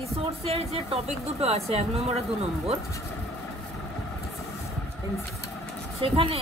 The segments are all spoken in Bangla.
রিসোর্সের যে টপিক দুটো আছে 1 নম্বর আর 2 নম্বর, সেখানে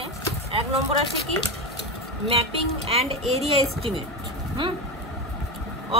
1 নম্বর আছে কি mapping and area estimate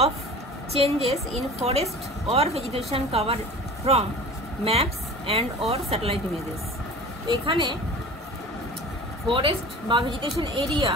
of changes in forest or vegetation cover from maps and or satellite images. এখানে ফরেস্ট বা ভেজিটেশন এরিয়া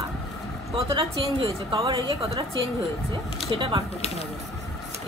কতটা চেঞ্জ হয়েছে, কভার এরিয়া কতটা চেঞ্জ হয়েছে সেটা বার করতে হবে।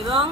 এবং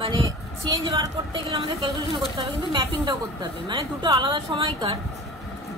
মানে চেঞ্জ বার করতে গেলে আমাদের ক্যালকুলেশন করতে হবে, কিন্তু ম্যাপিংটাও করতে হবে। মানে দুটো আলাদা সময়কার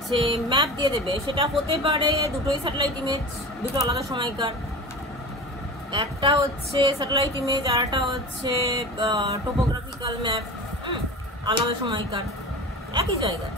যে ম্যাপ দিয়ে দেবে সেটা হতে পারে দুটোই স্যাটেলাইট ইমেজ, দুটো আলাদা সময়কার। একটা হচ্ছে স্যাটেলাইট ইমেজ আর একটা হচ্ছে টোপোগ্রাফিক্যাল ম্যাপ, আলাদা সময়কার একই জায়গা।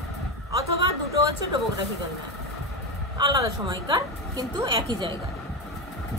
অথবা দুটো হচ্ছে টোপোগ্রাফিক্যাল ম্যাপ আলাদা সময়কার কিন্তু একই জায়গা।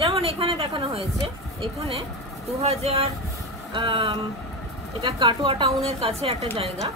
যেমন এখানে দেখানো হয়েছে, এখানে 2000 এটা কাটোয়া টাউনের কাছে একটা জায়গা,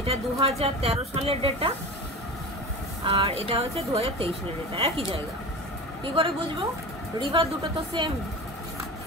এটা 2013 সালের ডেটা আর এটা হচ্ছে 2023 সালের ডেটা, একই জায়গা। কি করে বুঝবো? রিভার দুটো তো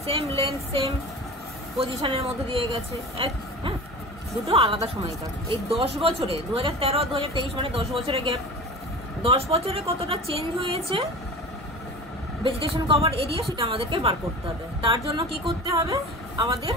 সেম লেন্থ সেম পজিশনের মধ্যে দিয়ে গেছে, হ্যাঁ, দুটো আলাদা সময়কার। এই 10 বছরে 2013 আর 2023 মানে 10 বছরের গ্যাপ। 10 বছরে কতটা চেঞ্জ হয়েছে ভেজিটেশন কভার এরিয়া সেটা আমাদেরকে বার করতে হবে। তার জন্য কি করতে হবে, আমাদের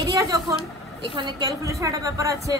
এরিয়া যখন এখানে ক্যালকুলেশন একটা ব্যাপার আছে,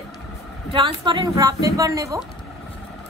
ট্রান্সপারেন্ট গ্রাফ পেপার নেব।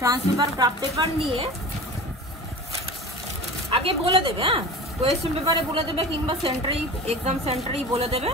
ট্রান্সপারেন্ট গ্রাফ পেপার নিয়ে আগে বলে দেবে, কোয়েশ্চেন পেপারে বলে দেবে কিংবা সেন্টারেই এক্সাম সেন্টারেই বলে দেবে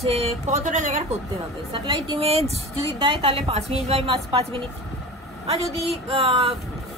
যে কতটা জায়গার করতে হবে। স্যাটেলাইট ইমেজ যদি দেয় তাহলে 5 মিনিট বাই 5 মিনিট, আর যদি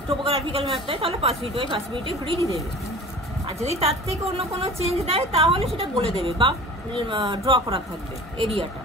টোপোগ্রাফিক্যাল ম্যাপ দেয় তাহলে 5 মিনিট বাই 5 মিনিটে গ্রিড দেবে। আর যদি তার থেকে অন্য কোনো চেঞ্জ দেয় তাহলে সেটা বলে দেবে বা ড্র করা থাকবে এরিয়াটা।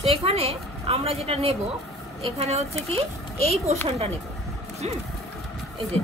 তো এখানে আমরা যেটা নেব, এখানে হচ্ছে কি এই পোর্শনটা নেব, এই যে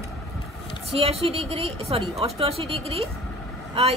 88 ডিগ্রি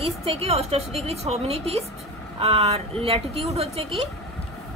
ইস্ট থেকে 88 ডিগ্রি 6 মিনিট ইস্ট, আর ল্যাটিটিউড হচ্ছে কি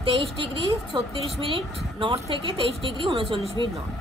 23 ডিগ্রি 36 মিনিট নর্থ থেকে 23 ডিগ্রি 39 মিনিট নর্থ।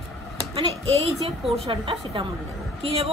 মানে এই যে পোর্শনটা সেটা আমরা নেব। কি নেব?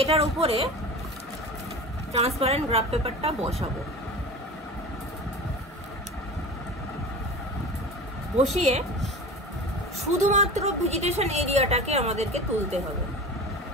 এটার উপরে ট্রান্সপারেন্ট গ্রাফ পেপারটা বসাবো। বসিয়ে শুধুমাত্র ভেজিটেশন এরিয়াটাকে আমাদেরকে তুলতে হবে।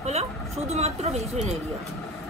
হলো শুধুমাত্র ভেজিটেশন এরিয়া।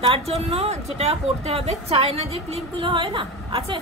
তার জন্য যেটা করতে হবে, চায়না যে ক্লিপগুলো হয় না, আছে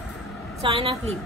চায়না ক্লিপ,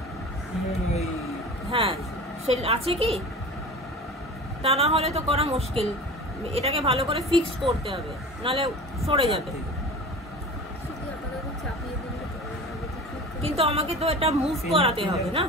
হ্যাঁ সে আছে কি? তা না হলে তো করা মুশকিল। এটাকে ভালো করে ফিক্স করতে হবে, নাহলে সরে যাবে। কিন্তু আমাকে তো এটা মুভ করাতে হবে না।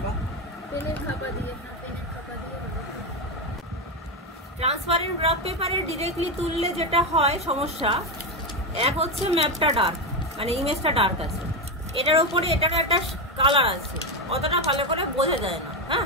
ট্রান্সপারেন্ট গ্রাফ পেপারে ডিরেক্টলি তুললে যেটা হয় সমস্যা, এক হচ্ছে ম্যাপটা ডার্ক, মানে ইমেজটা ডার্ক আছে, এটার উপরে এটার একটা কালার আছে, অতটা ভালো করে বোঝা যায় না। হ্যাঁ,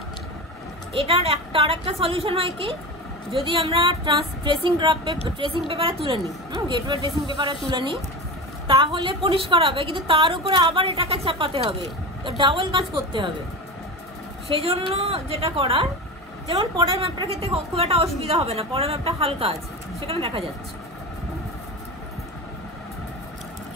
এটার আর একটা সলিউশন হয় কি, যদি আমরা ট্রেসিং পেপারে তুলে নিই, গেটওয়ে ট্রেসিং পেপারে তুলে নিই, তাহলে পরিষ্কার হবে। কিন্তু তার উপরে আবার এটাকে চাপাতে হবে, ডাবল কাজ করতে হবে। সেজন্য যেটা করার, যেমন পরের ম্যাপটার ক্ষেত্রে খুব একটা অসুবিধা হবে না, পরের ম্যাপটা হালকা আছে, সেখানে দেখা যাচ্ছে।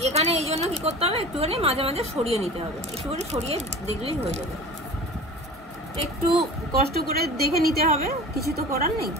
এখানে এই জন্য কি করতে হবে, একটুখানি মাঝে মাঝে সরিয়ে নিতে হবে, একটুখানি সরিয়ে দেখলেই হয়ে যাবে। একটু কষ্ট করে দেখে নিতে হবে, কিছু তো করার নেই।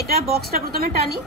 এটা বক্সটা প্রথমে টানি,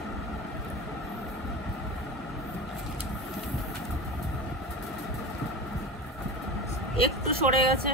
একটু সরে গেছে,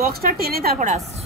বক্সটা টেনে তারপর আসছে।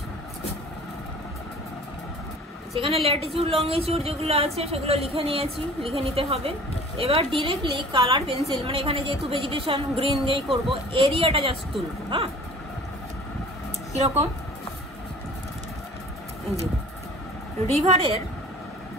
সেখানে ল্যাটিটিউড লংটিটিউড যেগুলো আছে সেগুলো লিখে নিয়েছি, লিখে নিতে হবে। এবার ডিরেক্টলি কালার পেন্সিল, মানে এখানে যেহেতু ভেজিটেশন গ্রিন দিয়েই করবো, এরিয়াটা জাস্ট তুলবো। হ্যাঁ, কিরকম, রিভারের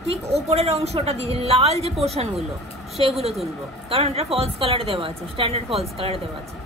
ঠিক ওপরের অংশটা দিয়ে লাল যে পোর্শনগুলো সেগুলো তুলবো, কারণ এটা ফলস কালারে দেওয়া আছে, স্ট্যান্ডার্ড ফলস কালারে দেওয়া আছে।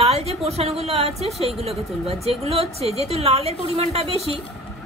লাল যে পোর্শনগুলো আছে সেইগুলোকে তুলবো। যেগুলো হচ্ছে, যেহেতু লালের পরিমাণটা বেশি,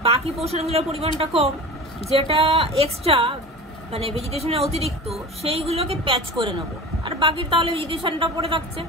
বাকি পোর্শনগুলোর পরিমাণটা কম, যেটা এক্সট্রা মানে ভেজিটেশনের অতিরিক্ত, সেইগুলোকে প্যাচ করে নেবো। আর বাকির তাহলে ভেজিটেশনটা পড়ে থাকছে।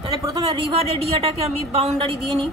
তাহলে প্রথমে রিভার এরিয়াটাকে আমি বাউন্ডারি দিয়ে নিই।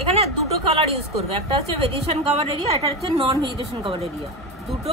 এখানে দুটো কালার ইউজ করবে, একটা হচ্ছে ভেজিটেশন কভার এরিয়া, একটা হচ্ছে নন ভেজিটেশন কভার এরিয়া। দুটো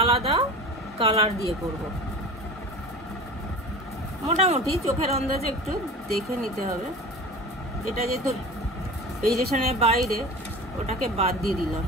আলাদা কালার দিয়ে করব। মোটামুটি চোখের আন্দাজে একটু দেখে নিতে হবে। এটা যেহেতু ভেজিটেশনের বাইরে, ওটাকে বাদ দিয়ে দিলাম।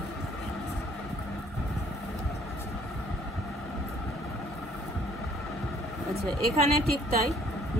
আচ্ছা, এখানে ঠিক তাই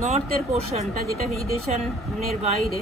নর্থের পোর্শনটা যেটা ভেজিটেশনের বাইরে,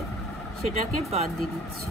সেটাকে বাদ দিয়ে দিচ্ছি।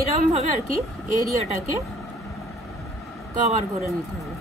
এরকম ভাবে আর কি এরিয়াটাকে কভার করে নিতে হবে।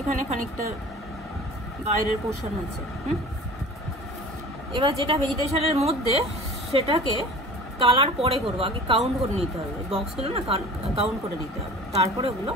এখানে খানিকটা বাইরের পোর্শন আছে। এবার যেটা ভেজিটেশনের মধ্যে, সেটাকে কালার পরে করবো, আগে কাউন্ট করে নিতে হবে। বক্সগুলো না কাউন্ট করে নিতে হবে, তারপরে ওগুলো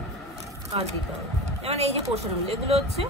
বাদ দিতে হবে। যেমন এই যে পোর্শনগুলো, এগুলো হচ্ছে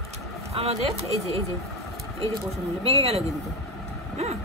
আমাদের এই যে পোর্শনগুলো ভেঙে গেল কিন্তু। হ্যাঁ,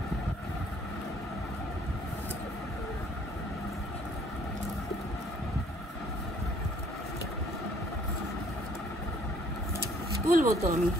তুলবো তো আমি,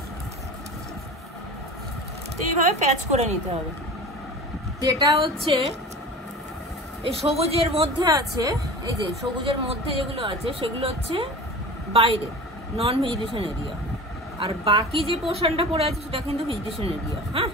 তো এইভাবে প্যাচ করে নিতে হবে। যেটা হচ্ছে এই সবুজের মধ্যে আছে, এই যে সবুজের মধ্যে যেগুলো আছে সেগুলো হচ্ছে বাইরে, নন ভেজিটেশন এরিয়া, আর বাকি যে পোর্শনটা পড়ে আছে সেটা কিন্তু ভেজিটেশন এরিয়া। হ্যাঁ,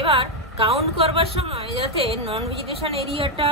এবার কাউন্ট করবার সময় যাতে নন ভেজিটেশন এরিয়াটা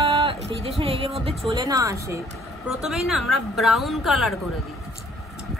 ভেজিটেশন এরিয়ার মধ্যে চলে না আসে, প্রথমেই না আমরা ব্রাউন কালার করে দিই।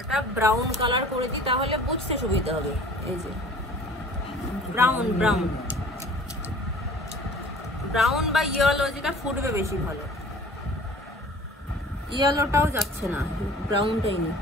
একটা ব্রাউন কালার করে দিই, তাহলে বুঝতে সুবিধা হবে। এই যে ব্রাউন বা ইয়েলো, যেটা ফুটবে বেশি ভালো। ইয়েলোটাও যাচ্ছে না, ব্রাউনটাই নেই।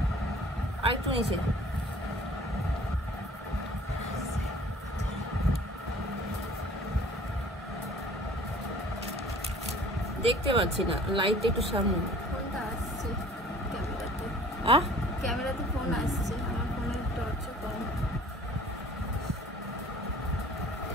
আর একটু নিচে দেখতে পাচ্ছি না, লাইট একটু সামনে। ফোনটা আসছে ক্যামেরাতে, ক্যামেরাতে ফোন আসছে, আমার ফোনের টর্চ কম।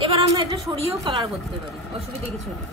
এবার আমরা এটা সরিয়েও কালার করতে পারি, অসুবিধা কিছু নেই।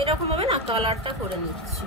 এরকম ভাবে না কালারটা করে নিচ্ছি।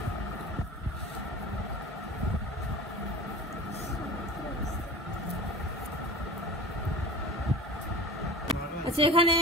আচ্ছা, এখানে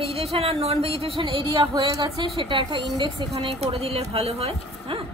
ভেজিটেশন আর নন ভেজিটেশন এরিয়া হয়ে গেছে, সেটা একটা ইন্ডেক্স এখানে করে দিলে ভালো হয়। হ্যাঁ,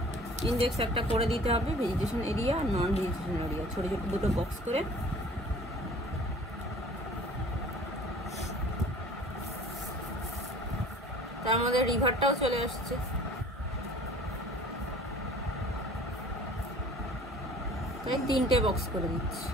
ইন্ডেক্স একটা করে দিতে হবে, ভেজিটেশন এরিয়া আর নন ভেজিটেশন এরিয়া, ছোট ছোট দুটো বক্স করে। তার মধ্যে রিভারটাও চলে আসছে। তাই 3টে বক্স করে দিচ্ছি।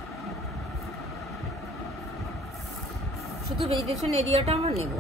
শুধু ভেজিটেশন এরিয়াটা আমরা নেব।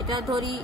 এটা ধরি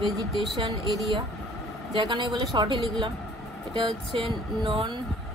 ভেজিটেশন এরিয়া, যেখানে বলে শর্টে লিখলাম। এটা হচ্ছে নন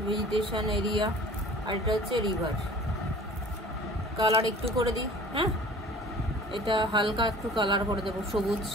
ভেজিটেশন এরিয়া, আর এটা হচ্ছে রিভার। কালার একটু করে দিই। হ্যাঁ, এটা হালকা একটু কালার করে দেবো, সবুজ।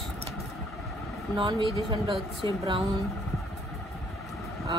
নন ভেজিটেশনটা হচ্ছে ব্রাউন,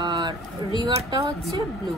আর রিভারটা হচ্ছে ব্লু।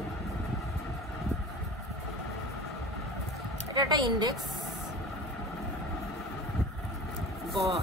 এটা একটা ইন্ডেক্স,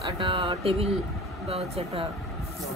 একটা টেবিল বা হচ্ছে একটা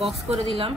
বক্স করে দিলাম।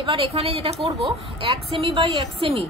এবার এখানে যেটা করব, 1 সেমি বাই 1 সেমি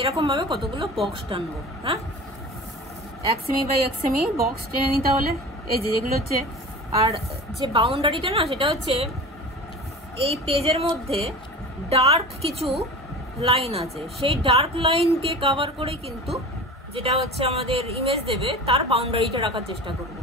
এরকম ভাবে কতগুলো বক্স টানবো। হ্যাঁ, 1 সেমি বাই 1 সেমি বক্স টেনে নিতে হলে এই যেগুলো হচ্ছে, আর যে বাউন্ডারিটা না, সেটা হচ্ছে এই পেজের মধ্যে ডার্ক কিছু লাইন আছে, সেই ডার্ক লাইনকে কভার করে কিন্তু যেটা হচ্ছে আমাদের ইমেজ দেবে, তার বাউন্ডারিটা রাখার চেষ্টা করব।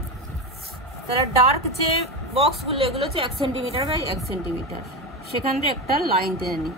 তাহলে ডার্ক যে বক্সগুলো, এগুলো হচ্ছে 1 সেন্টিমিটার বাই 1 সেন্টিমিটার, সেখান থেকে একটা লাইন টেনে নিই।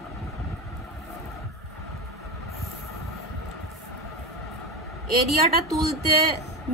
এরিয়াটা তুলতে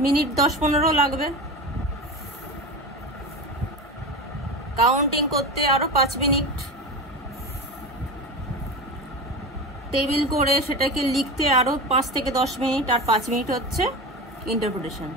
মিনিট 10-15 লাগবে, কাউন্টিং করতে আরো 5 মিনিট। টেবিল করে সেটাকে লিখতে আরও 5 থেকে 10 মিনিট, আর 5 মিনিট হচ্ছে ইন্টারপ্রিটেশন।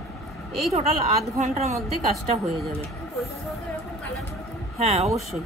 এই টোটাল আধ ঘন্টার মধ্যে কাজটা হয়ে যাবে। হ্যাঁ অবশ্যই,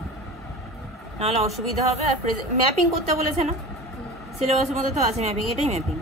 নাহলে অসুবিধা হবে। আর ম্যাপিং করতে বলেছে না, সিলেবাসের মধ্যে তো আছে ম্যাপিং, এটাই ম্যাপিং।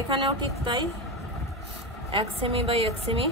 এখানেও ঠিক তাই, 1 সেমি বাই 1 সেমি।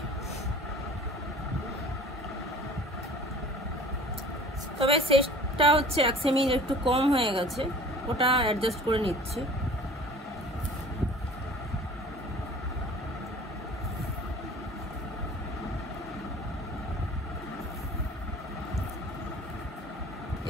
তবে শেষটা হচ্ছে 1 সেমি একটু কম হয়ে গেছে, ওটা অ্যাডজাস্ট করে নিচ্ছি।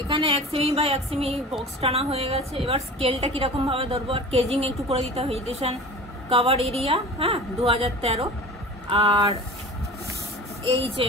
এখানে 1 সেমি বাই 1 সেমি বক্স টানা হয়ে গেছে। এবার স্কেলটা কিরকম ভাবে ধরবো, আর কেজিং একটু করে দিতে হবে। ভেজিটেশন কভার এরিয়া, হ্যাঁ 2013, আর এই যে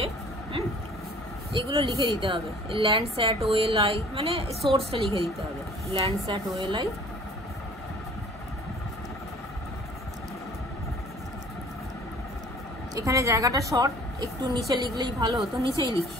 এগুলো লিখে দিতে হবে। ল্যান্ডস্যাট ওএলআই, মানে সোর্সটা লিখে দিতে হবে, ল্যান্ডস্যাট ওএলআই। এখানে জায়গাটা শর্ট, একটু নিচে লিখলেই ভালো হতো, নিচেই লিখি।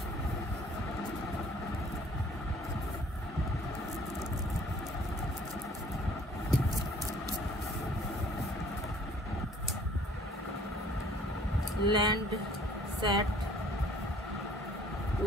ল্যান্ডস্যাট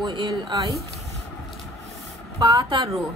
ওএলআই, পাথ আর রো।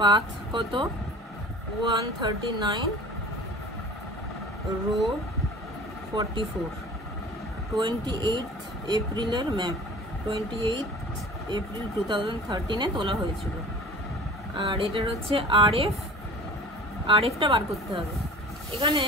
পাথ কত 139, রো 44। 28 এপ্রিলের ম্যাপ, 28 এপ্রিল 2013-এ তোলা হয়েছিল। আর এটার হচ্ছে আরএফটা বার করতে হবে। এখানে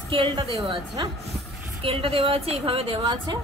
স্কেলটা দেওয়া আছে, হ্যাঁ স্কেলটা দেওয়া আছে, এইভাবে দেওয়া আছে।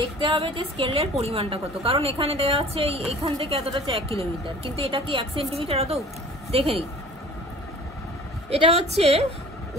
দেখতে হবে যে স্কেলের পরিমাণটা কত, কারণ এখানে দেওয়া আছে এইখান থেকে এতটা হচ্ছে 1 কিলোমিটার, কিন্তু এটা কি 1 সেন্টিমিটার? তো দেখে নিই, এটা হচ্ছে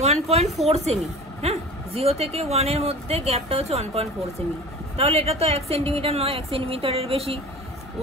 1.4 সেমি। হ্যাঁ 0 থেকে 1 এর মধ্যে গ্যাপটা হচ্ছে 1.4 সেমি। তাহলে এটা তো 1 সেন্টিমিটার নয়, 1 সেন্টিমিটারের বেশি।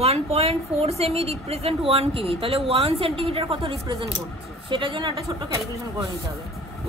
1.4 সেমি রিপ্রেজেন্ট 1 কিমি, তাহলে 1 সেন্টিমিটার কত রিপ্রেজেন্ট করছে সেটার জন্য একটা ছোট্ট ক্যালকুলেশন করে নিতে হবে।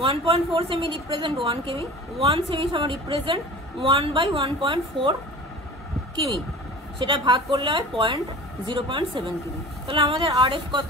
1.4 সেমি রিপ্রেজেন্ট 1 কিমি, 1 সেমি সমান রিপ্রেজেন্ট 1/1.4 কিমি, সেটা ভাগ করলে হয় 0.7 কিমি। তাহলে আমাদের আরএফ কত,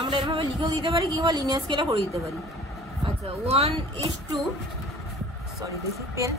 আমরা এরভাবে লিখেও দিতে পারি কিংবা লিনিয়ার স্কেলে করে দিতে পারি। আচ্ছা 1:2, সরি দেখি পেন,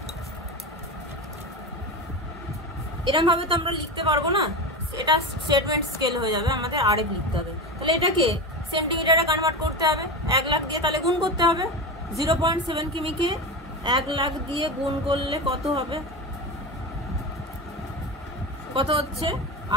এরমভাবে তো আমরা লিখতে পারবো না, এটা স্টেটমেন্ট স্কেল হয়ে যাবে, আমাদের আরএফ লিখতে হবে। তাহলে এটাকে সেন্টিমিটারে কনভার্ট করতে হবে, 1 লাখ দিয়ে তাহলে গুণ করতে হবে। 0.7 কিমিকে 1 লাখ দিয়ে গুণ করলে কত হবে, কত হচ্ছে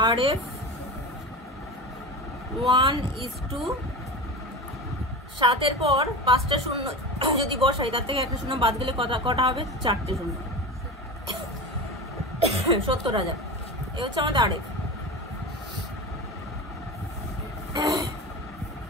আরএফ 1:7 এর পর 5টা শূন্য যদি বসাই, তার থেকে একটা শূন্য বাদ গেলে কটা হবে, 4টে শূন্য, 70,000। এই হচ্ছে আমাদের আরএফ।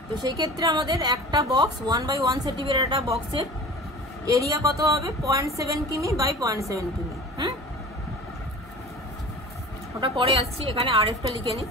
তো সেই ক্ষেত্রে আমাদের একটা বক্স 1/1 সেন্টিমিটার একটা বক্সের এরিয়া কত হবে, 0.7 কিমি বাই 0.7 কিমি। ওটা পরে আসছি, এখানে আরএফটা লিখে নিই।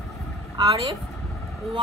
আরএফ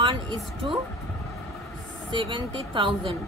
1:70,000,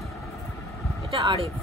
এটা আরএফ।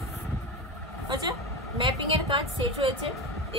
আচ্ছা ম্যাপিং এর কাজ শেষ হয়েছে।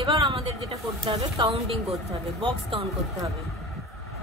এবার আমাদের যেটা করতে হবে, কাউন্টিং করতে হবে, বক্স কাউন্ট করতে হবে।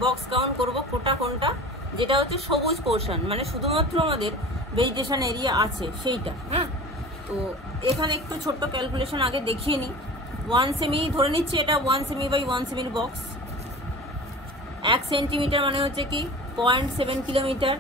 বক্স কাউন্ট করব কোনটা, যেটা হচ্ছে সবুজ পোর্শন, মানে শুধুমাত্র আমাদের ভেজিটেশন এরিয়া আছে সেইটা। হ্যাঁ তো এখানে একটু ছোট্ট ক্যালকুলেশন আগে দেখিয়ে নিই। 1 সেমি ধরে নিচ্ছি, এটা 1 সেমি বাই 1 সেমির বক্স। 1 সেন্টিমিটার মানে হচ্ছে কি 0.7 কিলোমিটার।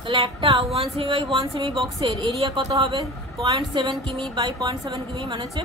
তাহলে একটা 1 সেমি বাই 1 সেমি বক্সের এরিয়া কত হবে, 0.7 কিমি বাই 0.7 কিমি মানে হচ্ছে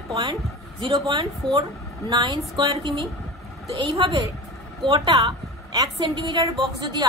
0.49 স্কোয়ার কিমি। তো এইভাবে কটা 1 সেন্টিমিটার বক্স যদি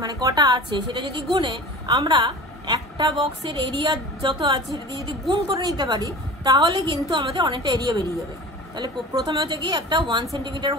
মানে কটা আছে সেটা যদি গুনে আমরা একটা বক্সের এরিয়া যত আছে সেটা যদি গুণ করে নিতে পারি, তাহলে কিন্তু আমাদের অনেকটা এরিয়া বেরিয়ে যাবে। তাহলে প্রথমে হচ্ছে কি একটা 1 সেন্টিমিটার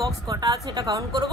বক্স কটা আছে এটা কাউন্ট করব,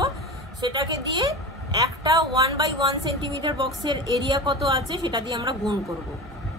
সেটাকে দিয়ে একটা 1/1 সেন্টিমিটার বক্সের এরিয়া কত আছে সেটা দিয়ে আমরা গুণ করব।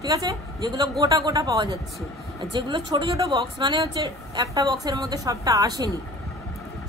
ঠিক আছে, যেগুলো গোটা গোটা পাওয়া যাচ্ছে, আর যেগুলো ছোট ছোট বক্স মানে হচ্ছে একটা বক্সের মধ্যে সবটা আসেনি,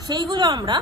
সেইগুলো আমরা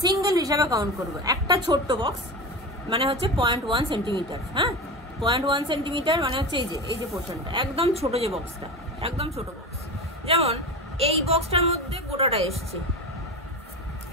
সিঙ্গেল হিসাবে কাউন্ট করব। একটা ছোট্ট বক্স মানে হচ্ছে 0.1 সেন্টিমিটার। হ্যাঁ 0.1 সেন্টিমিটার মানে হচ্ছে এই যে পোর্শনটা একদম ছোট, যে বক্সটা একদম ছোট বক্স, যেমন এই বক্সটার মধ্যে গোটাটা এসছে,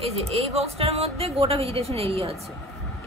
এই যে এই বক্সটার মধ্যে গোটা ভেজিটেশন এরিয়া আছে,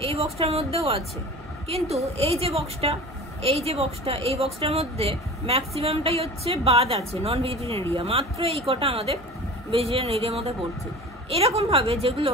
এই বক্সটার মধ্যেও আছে, কিন্তু এই যে বক্সটার মধ্যে ম্যাক্সিমামটাই হচ্ছে বাদ আছে, নন ভেজিটেশন এরিয়া, মাত্র এই কটা আমাদের ভেজিটেশন এরিয়ার মধ্যে পড়ছে। এরকমভাবে যেগুলো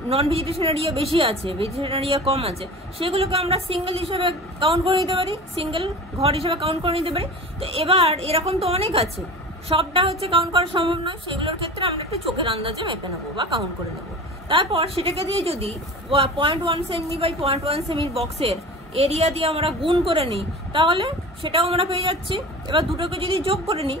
নন ভেজিটেশন এরিয়া বেশি আছে, ভেজিটেশন এরিয়া কম আছে, সেগুলোকে আমরা সিঙ্গেল হিসেবে কাউন্ট করে নিতে পারি, সিঙ্গেল ঘর হিসেবে কাউন্ট করে নিতে পারি। তো এবার এরকম তো অনেক আছে, সবটা হচ্ছে কাউন্ট করা সম্ভব নয়, সেগুলোর ক্ষেত্রে আমরা একটু চোখের আন্দাজে মেপে নেবো বা কাউন্ট করে নেবো। তারপর সেটাকে দিয়ে যদি 0.1 সেমি বাই 0.1 সেমির বক্সের এরিয়া দিয়ে আমরা গুণ করে নিই, তাহলে সেটাও আমরা পেয়ে যাচ্ছি। এবার দুটোকে যদি যোগ করে নিই,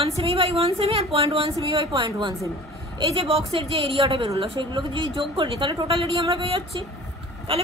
1 সেমি বাই 1 সেমি আর 0.1 সেমি বাই 0.1 সেমি, এই যে বক্সের যে এরিয়াটা বেরোলো সেগুলোকে যদি যোগ করে নিই, তাহলে টোটাল এরিয়া আমরা পেয়ে যাচ্ছি। তাহলে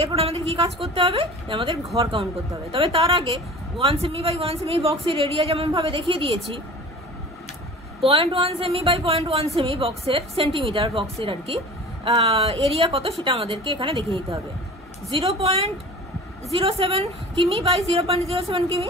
এরপর আমাদের কি কাজ করতে হবে, আমাদের ঘর কাউন্ট করতে হবে। তবে তার আগে 1 সেমি বাই 1 সেমি বক্সের এরিয়া যেমনভাবে দেখিয়ে দিয়েছি, 0.1 সেমি বাই 0.1 সেমি বক্সের সেন্টিমিটার বক্সের আর কি এরিয়া কত সেটা আমাদেরকে এখানে দেখে নিতে হবে। 0.07 কিমি বাই 0.07 কিমি,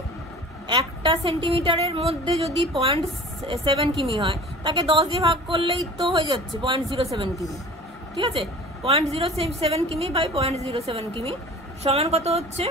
একটা সেন্টিমিটারের মধ্যে যদি 0.7 কিমি হয়, তাকে 10 দিয়ে ভাগ করলেই তো হয়ে যাচ্ছে 0.07 কিমি। ঠিক আছে, 0.07 কিমি বাই 0.07 কিমি সমান কত হচ্ছে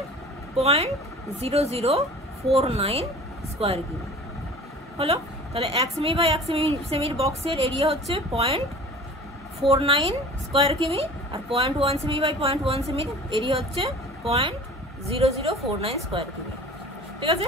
0.0049 স্কোয়ার কিমি হলো। তাহলে 1 সেমি বাই 1 সেমির বক্সের এরিয়া হচ্ছে 0.49 স্কোয়ার কিমি, আর 0.1 সেমি বাই 0.1 সেমির এরিয়া হচ্ছে 0.0049 স্কোয়ার কিমি। ঠিক আছে,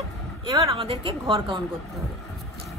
এবার আমাদেরকে ঘর কাউন্ট করতে হবে।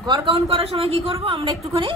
ঘর কাউন্ট করার সময় কি করব, আমরা একটুখানি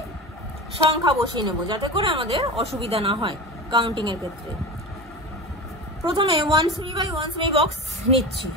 সংখ্যা বসিয়ে নেব, যাতে করে আমাদের অসুবিধা না হয় কাউন্টিংয়ের ক্ষেত্রে। প্রথমে 1 সেমি বাই 1 সেমি বক্স নিচ্ছি,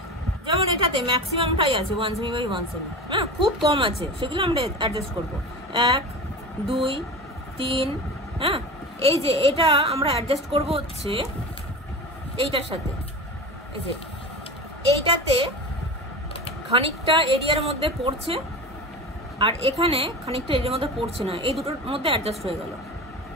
যেমন এটাতে ম্যাক্সিমামটাই আছে 1 সেমি বাই 1 সেমি, হ্যাঁ, খুব কম আছে, সেগুলো আমরা অ্যাডজাস্ট করবো। 1 2 3, হ্যাঁ, এই যে এটা আমরা অ্যাডজাস্ট করব হচ্ছে এইটার সাথে, এই যে এইটাতে খানিকটা এরিয়ার মধ্যে পড়ছে, আর এখানে খানিকটা এরিয়ার মধ্যে পড়ছে না, এই দুটোর মধ্যে অ্যাডজাস্ট হয়ে গেল।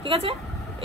ঠিক আছে,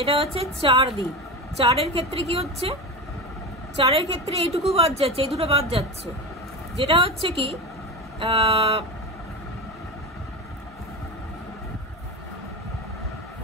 এটা হচ্ছে 4 দিই, 4-এর ক্ষেত্রে কি হচ্ছে, 4-এর ক্ষেত্রে এইটুকু বাদ যাচ্ছে, এই দুটো বাদ যাচ্ছে, যেটা হচ্ছে কি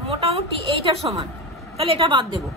মোটামুটি এইটার সমান, তাহলে এটা বাদ দেবো।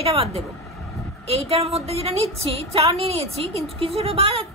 এটা বাদ দেবো, এইটার মধ্যে যেটা নিচ্ছি 4 নিয়ে নিয়েছি, কিন্তু কিছুটা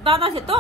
বাদ আছে, তো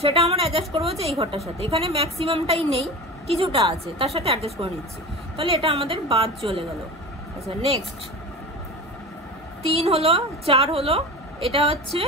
সেটা আমরা অ্যাডজাস্ট করবো হচ্ছে এই ঘরটার সাথে। এখানে ম্যাক্সিমামটাই নেই, কিছুটা আছে, তার সাথে অ্যাডজাস্ট করে নিচ্ছি, তাহলে এটা আমাদের বাদ চলে গেল। আচ্ছা, নেক্সট 3 হলো, 4 হলো, এটা হচ্ছে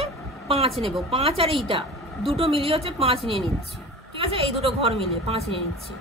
5 নেব, 5 আর এইটা দুটো মিলিয়ে হচ্ছে 5 নিয়ে নিচ্ছি। ঠিক আছে, এই দুটো ঘর মিলিয়ে 5 নিয়ে নিচ্ছি।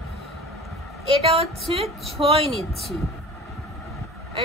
এটা হচ্ছে 6 নিচ্ছি,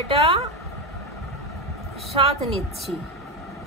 এটা 7 নিচ্ছি,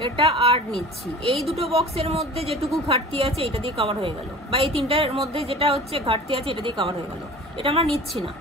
এটা 8 নিচ্ছি। এই দুটো বক্সের মধ্যে যেটুকু ঘাটতি আছে এটা দিয়ে কভার হয়ে গেল, বা এই তিনটার মধ্যে যেটা হচ্ছে ঘাটতি আছে এটা দিয়ে কভার হয়ে গেল, এটা আমরা নিচ্ছি না।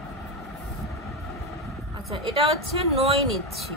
আচ্ছা, এটা হচ্ছে 9 নিচ্ছি,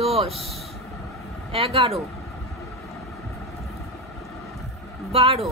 10 11 12,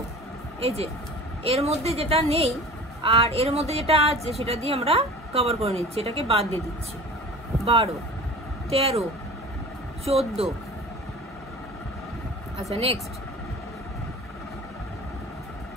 এই যে এর মধ্যে যেটা নেই আর এর মধ্যে যেটা আছে সেটা দিয়ে আমরা কভার করে নিচ্ছি, এটাকে বাদ দিয়ে দিচ্ছি। 12 13 14, আচ্ছা নেক্সট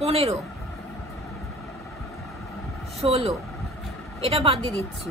15 16, এটা বাদ দিয়ে দিচ্ছি,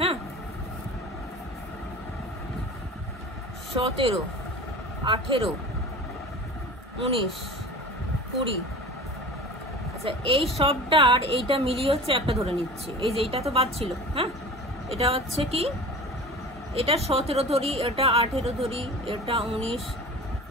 হ্যাঁ, 17 18 19 20। আচ্ছা, এই সবটা আর এইটা মিলিয়ে হচ্ছে একটা ধরে নিচ্ছি, এই যে এইটা তো বাদ ছিল, হ্যাঁ, এটা হচ্ছে কি, এটা 17 ধরি, এটা 18 ধরি, এটা 19,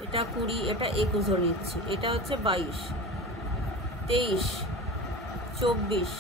এটা 20, এটা 21 ধরে নিচ্ছি, এটা হচ্ছে 22 23 24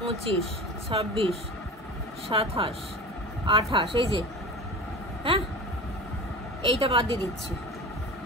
25 26 27 28, এই যে, হ্যাঁ, এইটা বাদ দিয়ে দিচ্ছি,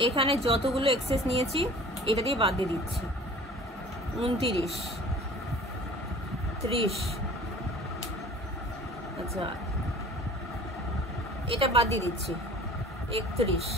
এখানে যতগুলো এক্সেস নিয়েছি এটা দিয়ে বাদ দিয়ে দিচ্ছি। 29 30, আচ্ছা এটা বাদ দিয়ে দিচ্ছি, 31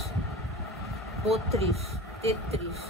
32 33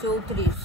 34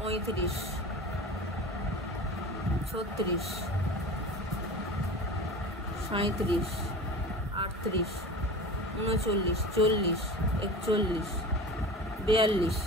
35 36 37 38 39 40 41 42,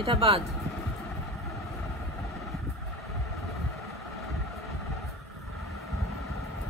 এটা বাদ,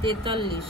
43,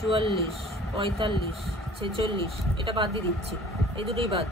44, 45, 46, এটা বাদ দিয়ে দিচ্ছি, এই দুটোই বাদ।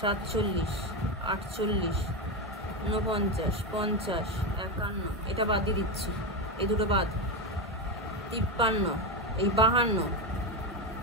47, 48, 49, 50, 51, এটা বাদ দিয়ে দিচ্ছি, এই দুটো বাদ। 53, এই 52,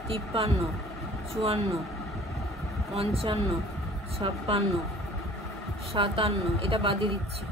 53, 54, 55, 56, 57, এটা বাদ দিয়ে দিচ্ছি।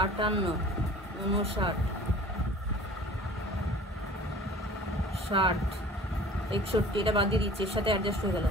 58, 59, 60, 61, এটা বাদ দিয়ে দিচ্ছি, এর সাথে অ্যাডজাস্ট হয়ে গেল।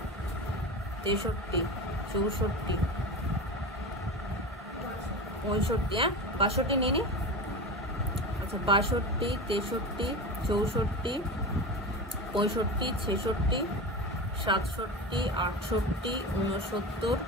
63, 64, 65, হ্যাঁ 62 নিয়ে নি। আচ্ছা 62, 63, 64, 65, 66, 67, 68, 69,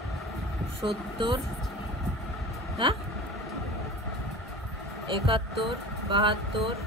70, হ্যাঁ 71, 72,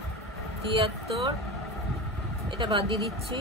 73, এটা বাদ দিয়ে দিচ্ছি।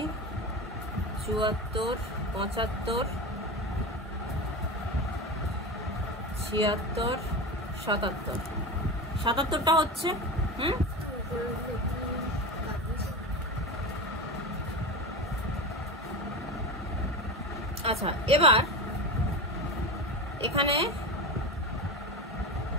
74, 75, 76, 77, 77টা হচ্ছে আচ্ছা এবার এখানে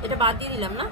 এটা বাদ দিয়ে দিলাম না,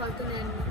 হয়তো নেননি,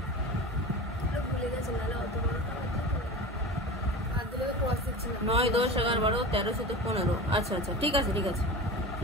ভুলে গেছে, নাহলে অত বড়টা হাত দিলে 9, 10, 11, 12, 13, 14, 15। আচ্ছা আচ্ছা ঠিক আছে ঠিক আছে,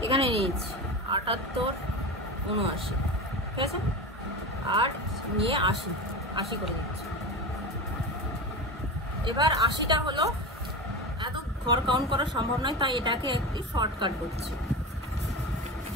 এখানে নিয়েছি 78, 79, ঠিক আছে, আর নিয়ে 80 করে দিচ্ছি। এবার 80টা হলো, এত ঘর কাউন্ট করা সম্ভব নয়, তাই এটাকে একটি শর্টকাট করছি।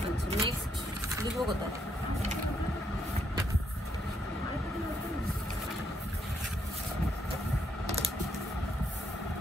আচ্ছা নেক্সট লিখবো কোথায়?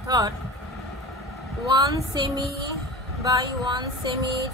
ধর 1 সেমি বাই 1 সেমির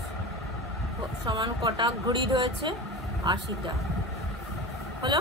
সমান কটা গ্রিড হয়েছে? 80টা হলো।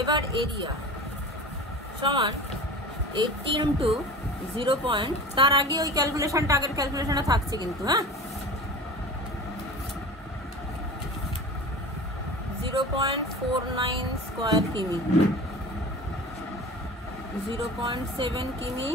এবার এরিয়া সমান 80 ইন্টু 0 পয়েন্ট, তার আগে ওই ক্যালকুলেশনটা, আগের ক্যালকুলেশনটা থাকছে কিন্তু, হ্যাঁ 0.49 স্কোয়ার কিমি, 0.7 কিমি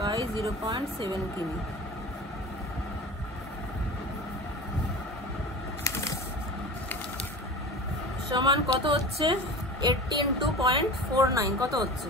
বাই 0.7 কিমি। সমান কত হচ্ছে? 80 ইন্টু 0.49 কত হচ্ছে?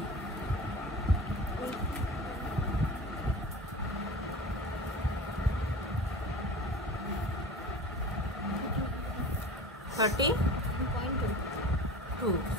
32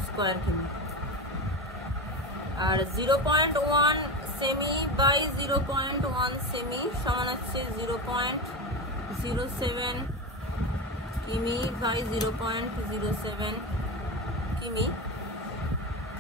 স্কোয়ার কিমি। আর 0.1 সেমি বাই 0.1 সেমি সমান হচ্ছে 0.07 কিমি বাই 0.07 কিমি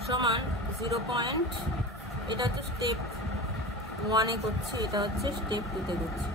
সমান 0. এটা হচ্ছে স্টেপ 1-এ করছি, এটা হচ্ছে স্টেপ 2-তে করছি।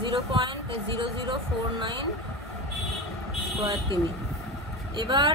0.0049 স্কোয়ার কিমি। এবার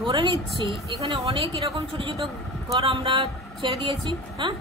ধরে নিচ্ছি এখানে অনেক এরকম ছোট ছোট ঘর আমরা ছেড়ে দিয়েছি, হ্যাঁ,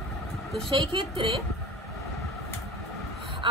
তো সেই ক্ষেত্রে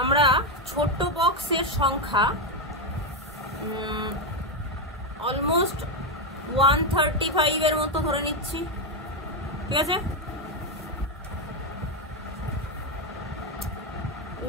আমরা ছোট্ট বক্সের সংখ্যা অলমোস্ট 135 এর মতো ধরে নিচ্ছি, ঠিক আছে।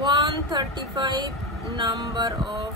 135 নাম্বার অফ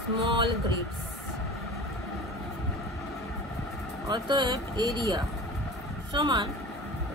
স্মল গ্রিডস। অতএব এরিয়া সমান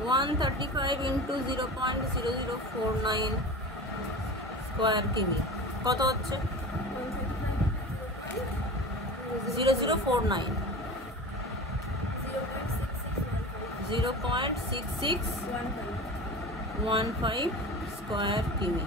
135 ইন্টু 0.0049 স্কোয়ার কিমি। কত হচ্ছে? 0049 0.6615 স্কোয়ার কিমি।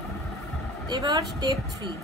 এবার স্টেপ 3,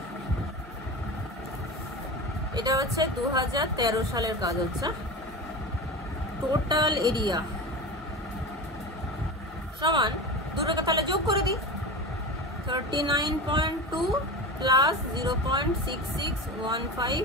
এটা হচ্ছে 2013 সালের কাজ হচ্ছে। টোটাল এরিয়া সমান দুটোকে তাহলে যোগ করে দিই, 39.2 প্লাস 0.6615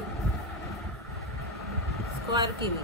স্কোয়ার কিমি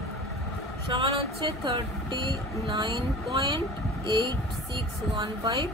সমান হচ্ছে 39.8615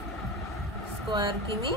square কিমি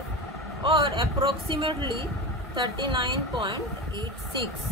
or approximately 39.86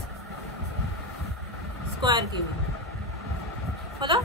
স্কয়ার কিমি হলো।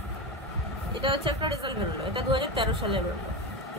এটা হচ্ছে একটা রেজাল্ট বেরোলো, এটা 2013 সালে বেরোলো।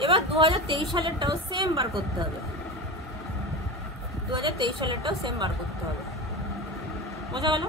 এবার 2023 সালেরটাও সেম বার করতে হবে, 2023 সালেরটাও সেম বার করতে হবে। বোঝা গেল?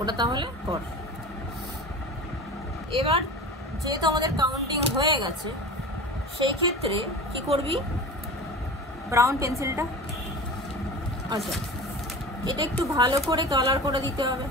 ওটা তাহলে কর। এবার যেহেতু আমাদের কাউন্টিং হয়ে গেছে, সেই ক্ষেত্রে কি করবি, ব্রাউন পেন্সিলটা, আচ্ছা এটা একটু ভালো করে কালার করে দিতে হবে।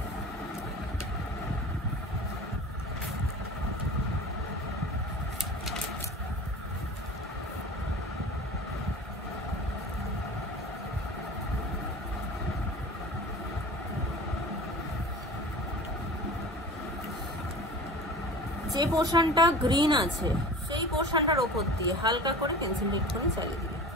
যে পোর্শনটা গ্রিন আছে সেই পোর্শনটার উপর দিয়ে হালকা করে পেন্সিলটা একটুখানি চালিয়ে দিবি।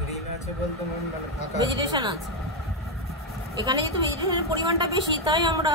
গ্রিন আছে বলতে মানে ফাঁকা ভেজিটেশন আছে এখানে, যেহেতু ভেজিটেশনের পরিমাণটা বেশি তাই আমরা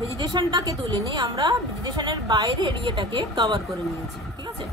ভেজিটেশনটাকে তুলে নিই, আমরা ভেজিটেশনের বাইরে এরিয়াটাকে কভার করে নিয়েছি। ঠিক আছে,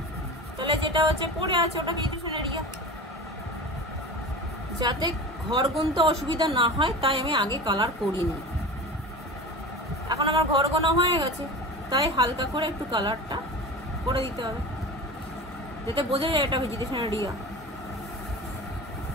তাহলে যেটা হচ্ছে পড়ে আছে ওটা ভেজিটেশন এরিয়া। যাতে ঘর গুনতে অসুবিধা না হয় তাই আমি আগে কালার করিনি। এখন আমার ঘর গোনা হয়ে গেছে তাই হালকা করে একটু কালারটা করে দিতে হবে যাতে বোঝা যায় এটা ভেজিটেশন এরিয়া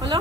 হলো।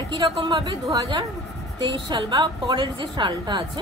একই রকম ভাবে 2023 সাল বা পরের যে সালটা আছে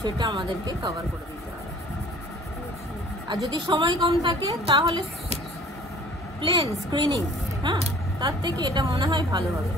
সেটা আমাদেরকে কভার করে দিতে হবে। আর যদি সময় কম থাকে তাহলে প্লেন স্ক্রিনিং, হ্যাঁ তার থেকে এটা মনে হয় ভালো হবে,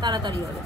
তাড়াতাড়ি হবে।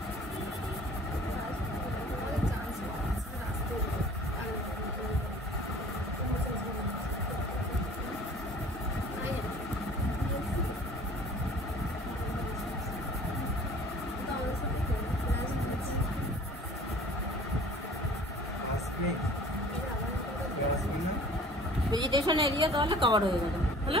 ভেজিটেশন এরিয়া তাহলে কভার হয়ে গেল, হলো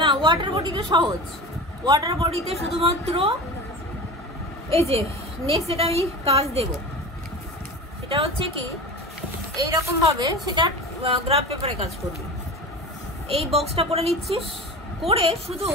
না। ওয়াটার বডিটা সহজ, ওয়াটার বডিতে শুধুমাত্র এই যে নেক্সট যেটা আমি কাজ দেব সেটা হচ্ছে কি এইরকম ভাবে সেটা গ্রাফ পেপারে কাজ করবি। এই বক্সটা করে নিচ্ছিস, করে শুধু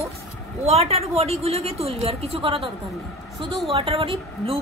ওয়াটার বডিগুলোকে তুলবি, আর কিছু করা দরকার নেই। শুধু ওয়াটার বডি ব্লু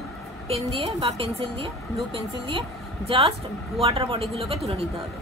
পেন দিয়ে বা পেন্সিল দিয়ে, ব্লু পেন্সিল দিয়ে জাস্ট ওয়াটার বডিগুলোকে তুলে নিতে হবে।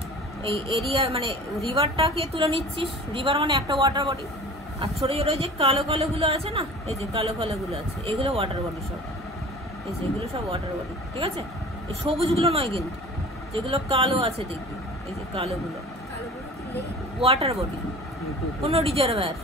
এই এরিয়া মানে রিভারটাকে তুলে নিচ্ছিস, রিভার মানে একটা ওয়াটার বডি। আর ছোটো ছোটো যে কালো কালোগুলো আছে না, এই যে কালো কালোগুলো আছে এগুলো ওয়াটার বডি সব, এই যে এগুলো সব ওয়াটার বডি। ঠিক আছে, এই সবুজগুলো নয় কিন্তু, যেগুলো কালো আছে দেখবি, এই যে কালোগুলো ওয়াটার বডি, কোনো রিজার্ভার।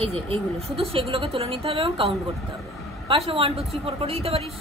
এই যে এইগুলো শুধু সেগুলোকে তুলে নিতে হবে এবং কাউন্ট করতে হবে। পাশে 1 2 3 4 করে দিতে পারিস।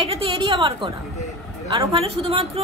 এটা তো এরিয়া বার করা, আর ওখানে শুধুমাত্র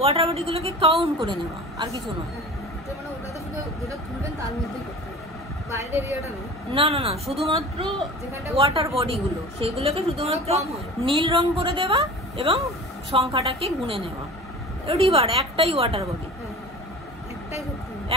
ওয়াটার বডিগুলোকে কাউন্ট করে নেওয়া, আর কিছু নয়। না না না, শুধুমাত্র ওয়াটার বডিগুলো সেইগুলোকে শুধুমাত্র নীল রং করে দেওয়া এবং সংখ্যাটাকে গুনে নেওয়া। রিভার একটাই ওয়াটার বডি,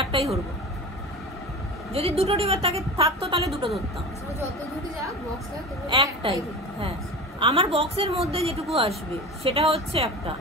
একটাই ধরবো। যদি দুটো রিভার থাকতো তাহলে দুটো ধরতাম, একটাই। হ্যাঁ, আমার বক্সের মধ্যে যেটুকু আসবে সেটা হচ্ছে একটা।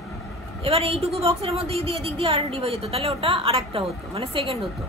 এবার এইটুকু বক্সের মধ্যে যদি এদিক দিয়ে আর রিভার যেত তাহলে ওটা আর একটা হতো, মানে সেকেন্ড হতো।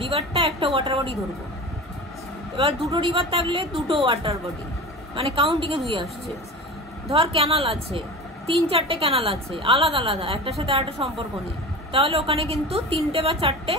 রিভারটা একটা ওয়াটার বডি ধরবো। এবার দুটো রিভার থাকলে দুটো ওয়াটার বডি, মানে কাউন্টিংয়ে 2 আসছে। ধর ক্যানাল আছে, 3 4টে ক্যানাল আছে আলাদা আলাদা, একটার সাথে আরেকটা সম্পর্ক নেই, তাহলে ওখানে কিন্তু 3টে বা 4টে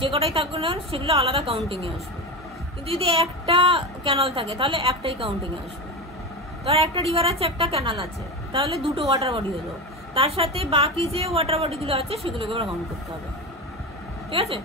যে কটাই থাকবে না সেগুলো আলাদা কাউন্টিংয়ে আসবে। কিন্তু যদি একটা ক্যানাল থাকে তাহলে একটাই কাউন্টিংয়ে আসবে। ধর একটা রিভার আছে, একটা ক্যানাল আছে, তাহলে দুটো ওয়াটার বডি হলো। তার সাথে বাকি যে ওয়াটার বডিগুলো আছে সেগুলোকে আবার কাউন্ট করতে হবে। ঠিক আছে,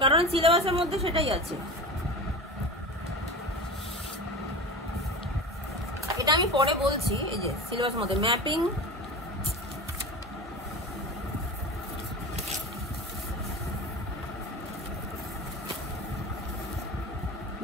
কারণ সিলেবাসের মধ্যে সেটাই আছে। এটা আমি পরে বলছি। এই যে সিলেবাসের মধ্যে mapping,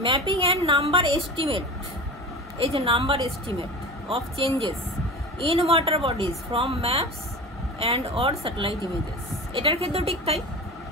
mapping and number estimate, এই যে number estimate of changes in water bodies from maps and or satellite images. এটার ক্ষেত্রেও ঠিক তাই,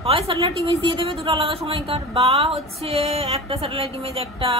হয় স্যাটেলাইট ইমেজ দিয়ে দেবে দুটো আলাদা সময়কার, বা হচ্ছে একটা স্যাটেলাইট ইমেজ একটা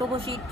টোপোশিট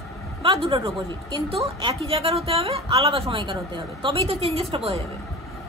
বা দুটো টোপোশিট, কিন্তু একই জায়গার হতে হবে, আলাদা সময়কার হতে হবে, তবেই তো চেঞ্জেসটা বোঝা যাবে।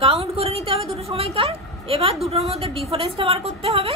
কাউন্ট করে নিতে হবে দুটো সময়কার, এবার দুটোর মধ্যে ডিফারেন্সটা বার করতে হবে,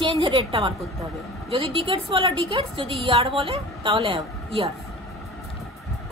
চেঞ্জ রেটটা বার করতে হবে। যদি ডিকেটস বলে ডিকেটস, যদি ইয়ার বলে তাহলে ইয়ার,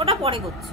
ওটা পরে করছে।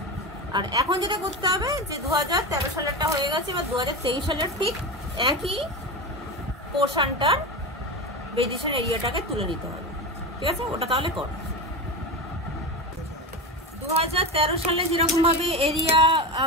আর এখন যেটা করতে হবে যে 2013 সালেরটা হয়ে গেছে, এবার 2023 সালের ঠিক একই পোর্শনটার ভেজিটেশন এরিয়াটাকে তুলে নিতে হবে, ঠিক আছে? ওটা তাহলে কর। 2013 সালে যেরকম ভাবে এরিয়া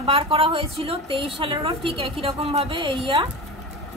বার করা হয়েছিল, 23 সালেরও ঠিক একই রকম ভাবে এরিয়া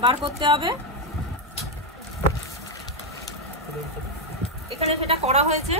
বার করতে হবে। এখানে সেটা করা হয়েছে।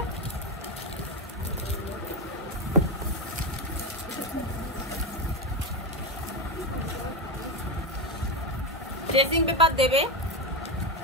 ট্রেসিং পেপার দেবে,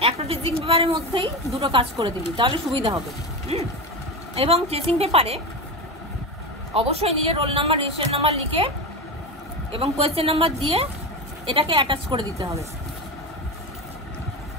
একটা ট্রেসিং পেপারের মধ্যেই দুটো কাজ করে দিবি, তাহলে সুবিধা হবে। এবং ট্রেসিং পেপারে অবশ্যই নিজের রোল নাম্বার, রেজিস্ট্রেশন নাম্বার লিখে এবং কোয়েশ্চেন নাম্বার দিয়ে এটাকে অ্যাটাচ করে দিতে হবে।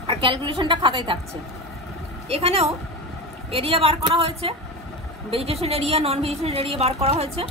আর ক্যালকুলেশনটা খাতায় থাকছে। এখানেও এরিয়া বার করা হয়েছে, ভেজিটেশন এরিয়া, নন ভেজিটেশন এরিয়া বার করা হয়েছে।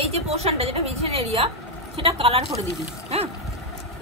এই যে পোর্শনটা যেটা ভেজিটেশন এরিয়া, সেটা কালার করে দিবি। হ্যাঁ,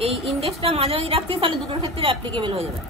এই ইন্ডেক্সটা মাঝামাঝি রাখতে, তাহলে দুটোর ক্ষেত্রে অ্যাপ্লিকেবল হয়ে যাবে।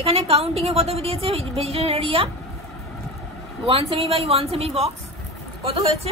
এখানে কাউন্টিংয়ে কত বেরিয়েছে ভেজিটেশন এরিয়া, 1 সেমি বাই 1 সেমি বক্স কত হয়েছে?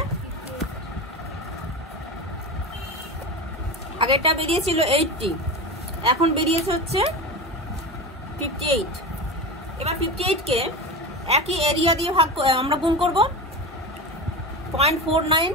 আগেরটা বেরিয়েছিল 80, এখন বেরিয়েছে হচ্ছে 58। এবার 58কে একই এরিয়া দিয়ে আমরা গুণ করব, 0.49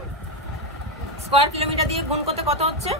স্কয়ার কিলোমিটার দিয়ে গুণ করতে কত হচ্ছে?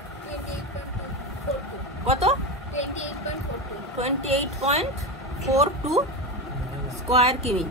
কত? 28.42 স্কয়ার কিমি।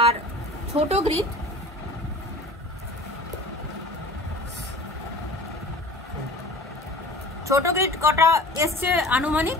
আর ছোট গ্রিড কটা এসছে আনুমানিক?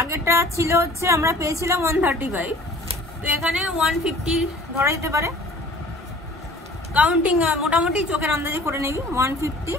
আগেরটা ছিল হচ্ছে আমরা পেয়েছিলাম 135, তো এখানে 150 ধরা যেতে পারে। কাউন্টিং মোটামুটি চোখের আন্দাজে করে নিবি 150।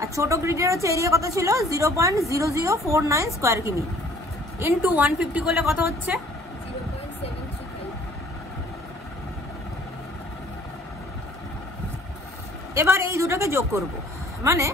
আর ছোট গ্রিডের হচ্ছে এরিয়া কত ছিল? 0.0049 স্কয়ার কিমি ইন্টু 150 করলে কত হচ্ছে? 0.735। এবার এই দুটোকে যোগ করব, মানে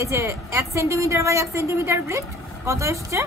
এই যে 1 সেন্টিমিটার বাই 1 সেন্টিমিটার গ্রিড কত এসছে?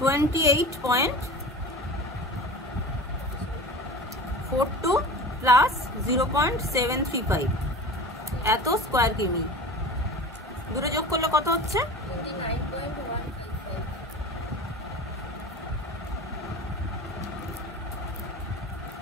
28.42 প্লাস 0.735 এত স্কয়ার কিমি। দুটো যোগ করলে কত হচ্ছে? 29.155।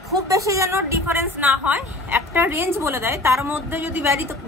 খুব বেশি যেন ডিফারেন্স না হয়, একটা রেঞ্জ বলে দেয়, তার মধ্যে যদি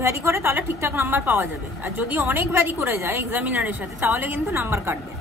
ভ্যারি করে তাহলে ঠিকঠাক নাম্বার পাওয়া যাবে। আর যদি অনেক ভ্যারি করে যায় এক্সামিনারের সাথে, তাহলে কিন্তু নাম্বার কাটবে।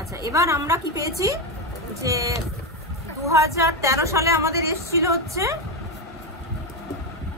আচ্ছা, এবার আমরা কি পেয়েছি যে 2013 সালে আমাদের এসেছিল হচ্ছে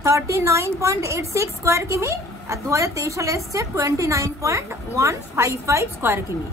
39.86 স্কয়ার কিমি, আর 2023 সালে এসছে 29.155 স্কয়ার কিমি।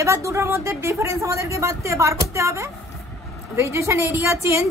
এবার দুটোর মধ্যে ডিফারেন্স আমাদেরকে বার করতে হবে। ভেজিটেশন এরিয়া চেঞ্জ,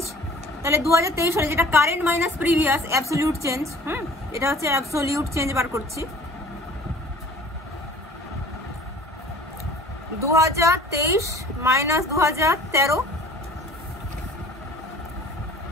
তাহলে 2023 সালে যেটা current minus previous absolute change, এটা হচ্ছে অ্যাবসলিউট চেঞ্জ বার করছি। 2023 মাইনাস 2013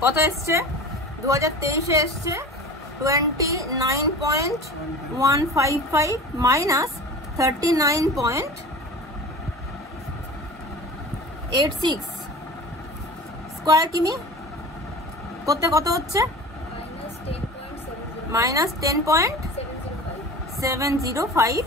কত এসছে? 2023 এ এসছে 29.155 মাইনাস 39.86 স্কয়ার কিমি করতে কত হচ্ছে? মাইনাস 10.705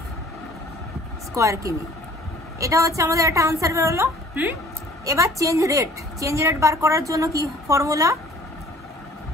স্কয়ার কিমি। এটা হচ্ছে আমাদের একটা আনসার বেরোলো। এবার চেঞ্জ রেট বার করার জন্য কি formula?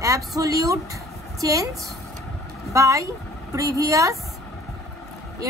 Absolute change by previous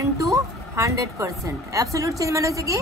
into 100%। Absolute change মানে হচ্ছে কি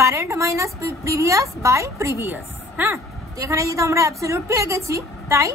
current minus previous by previous. হ্যাঁ, তো এখানে যেহেতু আমরা অ্যাবসোলিউট পেয়ে গেছি, তাই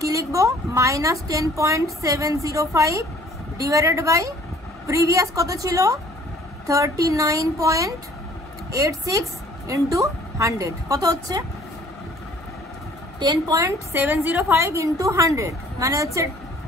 কি লিখবো? মাইনাস 10.705 ডিভাইডেড বাই প্রিভিয়াস কত ছিল? 39.86 ইন্টু 100 কত হচ্ছে? 10.705 ইন্টু 100 মানে হচ্ছে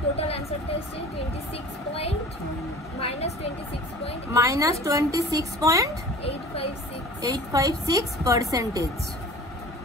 টোটাল অ্যানসারটা এসেছে 26.856 মাইনাস 26.856%।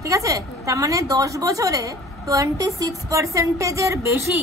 ঠিক আছে, তার মানে 10 বছরে 26%-এর বেশি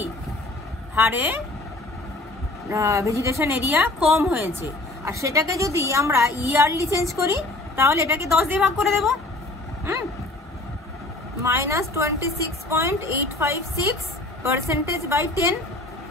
হারে ভেজিটেশন এরিয়া কম হয়েছে। আর সেটাকে যদি আমরা ইয়ারলি চেঞ্জ করি তাহলে এটাকে 10 দিয়ে ভাগ করে দেবো। মাইনাস 26.856% বাই 10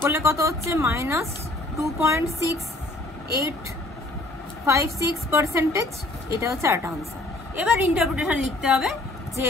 করলে কত হচ্ছে? মাইনাস 2.6856%। এটা হচ্ছে একটা আনসার। এবার ইন্টারপ্রিটেশন লিখতে হবে যে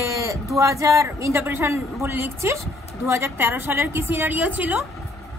2000 ইন্টারপ্রিটেশন বলে লিখছিস 2013 সালের কি সিনারিও ছিল,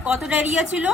কতটা এরিয়া ছিল,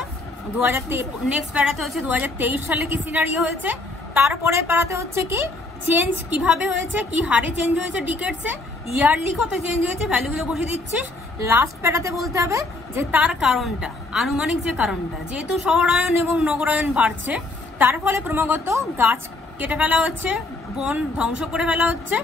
2023 নেক্সট প্যারাতে হচ্ছে 2023 সালে কি সিনারিও হয়েছে, তারপরে প্যারাতে হচ্ছে কি চেঞ্জ কিভাবে হয়েছে, কি হারে চেঞ্জ হয়েছে ডিকেটসে, ইয়ারলি কত চেঞ্জ হয়েছে, ভ্যালুগুলো বসে দিচ্ছিস। লাস্ট প্যারাতে বলতে হবে যে তার কারণটা, আনুমানিক যে কারণটা, যেহেতু শহরায়ন এবং নগরায়ন বাড়ছে তার ফলে ক্রমাগত গাছ কেটে ফেলা হচ্ছে, বন ধ্বংস করে ফেলা হচ্ছে,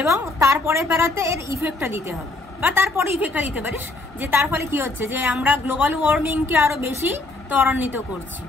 এবং তারপরে প্যারাতে এর ইফেক্টটা দিতে হবে, বা তারপরে ইফেক্টটা দিতে পারিস যে তার ফলে কি হচ্ছে, যে আমরা গ্লোবাল ওয়ার্মিংকে আরো বেশি ত্বরান্বিত করছি।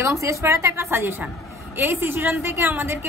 এবং শেষ প্যারাতে একটা সাজেশন, এই সিচুয়েশন থেকে আমাদেরকে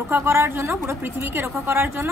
রক্ষা করার জন্য, পুরো পৃথিবীকে রক্ষা করার জন্য,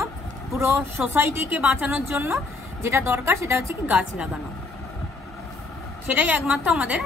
পুরো সোসাইটিকে বাঁচানোর জন্য যেটা দরকার সেটা হচ্ছে কি গাছ লাগানো। সেটাই একমাত্র আমাদের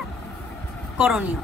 করণীয়।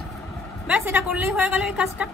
ব্যাস, এটা করলেই হয়ে গেল এই কাজটা।